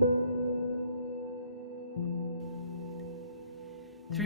3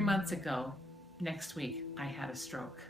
months ago, next week, I had a stroke.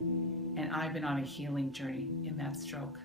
And I've been on a healing journey in that stroke.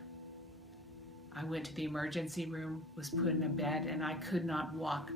I went to the emergency room, was put in a bed, and I could not walk.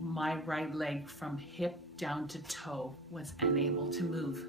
My right leg from hip down to toe was unable to move.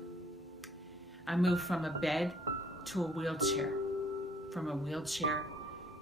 I moved from a bed to a wheelchair, from a wheelchair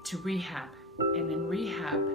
to rehab. And in rehab,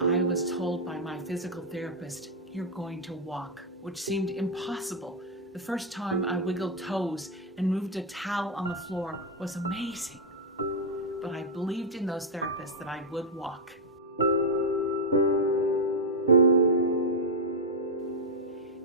I was told by my physical therapist, "You're going to walk," which seemed impossible. The first time I wiggled toes and moved a towel on the floor was amazing. But I believed in those therapists that I would walk.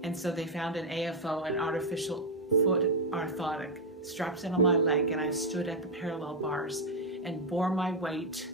And so they found an AFO, an artificial foot orthotic, strapped it on my leg, and I stood at the parallel bars and bore my weight,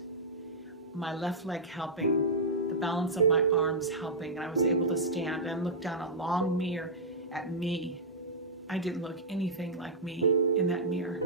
my left leg helping, the balance of my arms helping, and I was able to stand and look down a long mirror at me. I didn't look anything like me in that mirror.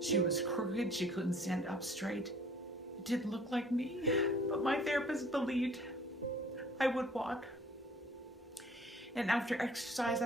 She was crooked, she couldn't stand up straight. It didn't look like me, but my therapist believed I would walk. And after exercise,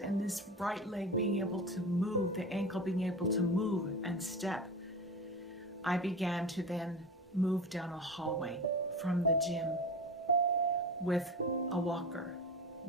and this right leg being able to move, the ankle being able to move and step, I began to then move down a hallway from the gym with a walker.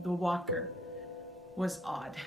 The walker was odd.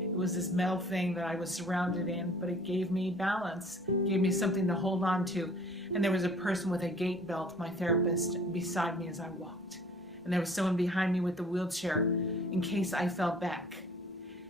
It was this metal thing that I was surrounded in, but it gave me balance, gave me something to hold on to. And there was a person with a gait belt, my therapist, beside me as I walked. And there was someone behind me with the wheelchair in case I fell back.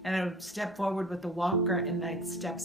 And I would step forward with the walker and I'd step,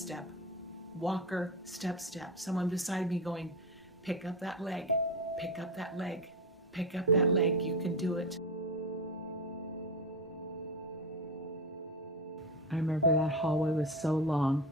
walker, step. Someone beside me going, "Pick up that leg, pick up that leg, pick up that leg, you can do it." I remember that hallway was so long.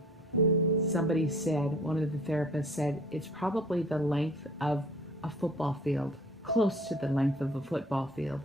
Somebody said, one of the therapists said, it's probably the length of a football field, close to the length of a football field.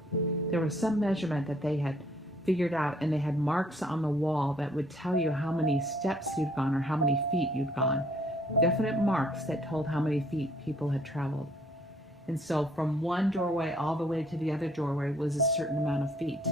There was some measurement that they had figured out, and they had marks on the wall that would tell you how many steps you'd gone or how many feet you'd gone. Definite marks that told how many feet people had traveled. And so from one doorway all the way to the other doorway was a certain amount of feet.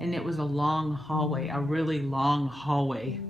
And it was a long hallway, a really long hallway,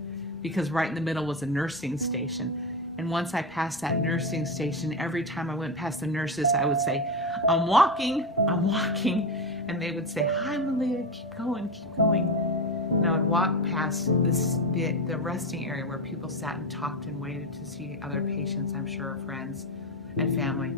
because right in the middle was a nursing station. And once I passed that nursing station, every time I went past the nurses, I would say, I'm walking. And they would say, "Hi, Melea, keep going. And I would walk past the resting area where people sat and talked and waited to see other patients, I'm sure, friends and family.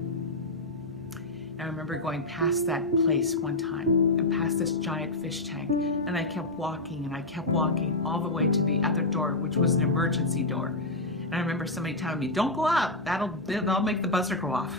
And I remember going past that place one time and past this giant fish tank, and I kept walking all the way to the other door, which was an emergency door. And I remember somebody telling me, "Don't go out, that'll make the buzzer go off."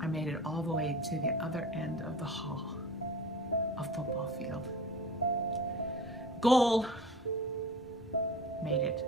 I made it all the way to the other end of the hall, a football field. Goal, made it.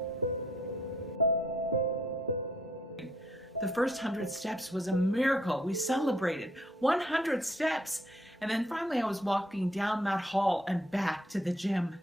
The first 100 steps was a miracle. We celebrated 100 steps. And then finally I was walking down that hall and back to the gym.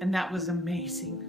And that was amazing.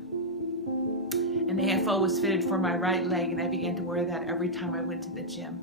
An AFO was fitted for my right leg, and I began to wear that every time I went to the gym.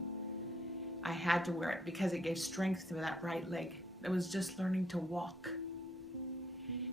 I had to wear it because it gave strength to that right leg. It was just learning to walk.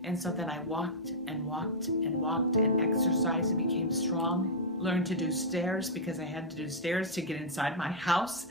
And so then I walked and exercised and became strong. Learned to do stairs because I had to do stairs to get inside my house.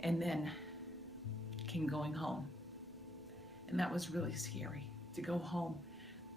And then came going home. And that was really scary, to go home.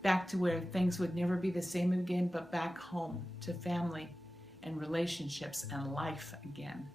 Back to where things would never be the same again, but back home to family and relationships and life again.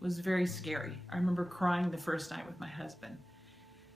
It was very scary. I remember crying the first night with my husband,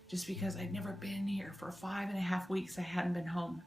just because I'd never been here. For 5.5 weeks I hadn't been home.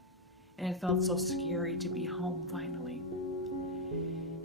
And it felt so scary to be home finally.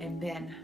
And then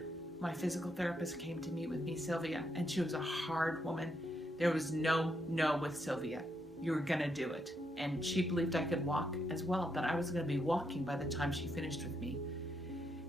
my physical therapist came to meet with me, Sylvia, and she was a hard woman. There was no with Sylvia. You were gonna do it. And she believed I could walk as well, that I was gonna be walking by the time she finished with me.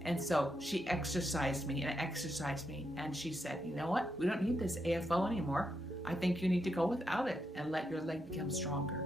And so she exercised me, and she said, "You know what? We don't need this AFO anymore. I think you need to go without it and let your leg become stronger."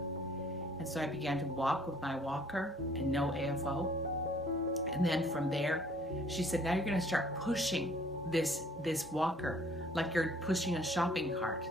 And so I began to walk with my walker and no AFO. And then from there, she said, "Now you're gonna start pushing this walker like you're pushing a shopping cart."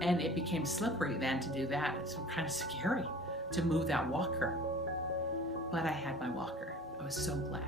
And it became slippery then to do that. It's kind of scary to move that walker. But I had my walker. I was so glad.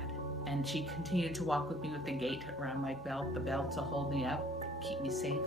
And she continued to walk with me with the gate around my belt, the belt to hold me up, keep me safe.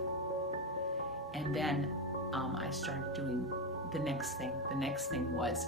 And then I started doing the next thing. The next thing was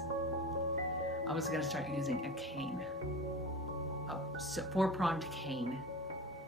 I was going to start using a cane, a four-pronged cane.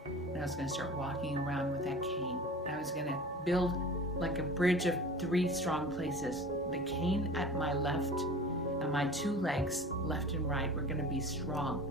And I was going to start walking around with that cane. And I was going to build like a bridge of 3 strong places. The cane at my left and my 2 legs, left and right, were going to be strong.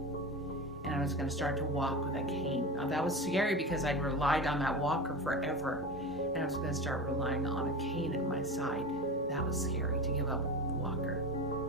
And I was going to start to walk with a cane. Now that was scary because I'd relied on that walker forever. And I was going to start relying on a cane at my side. That was scary to give up the walker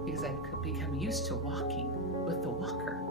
because I could become used to walking with the walker.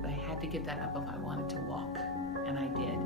But I had to give that up if I wanted to walk. And I did.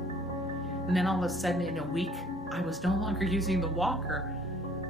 And then all of a sudden in a week, I was no longer using the walker,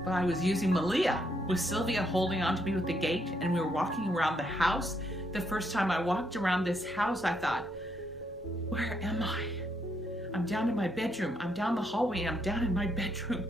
but I was using Melea, with Sylvia holding on to me with the gate, and we were walking around the house. The first time I walked around this house, I thought, where am I? I'm down in my bedroom. I'm down the hallway, and I'm down in my bedroom.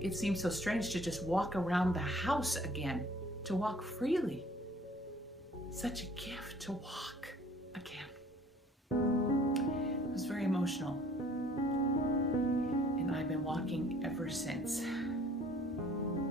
It seemed so strange to just walk around the house again, to walk freely. Such a gift to walk again. It was very emotional. And I've been walking ever since.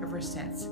Ever since.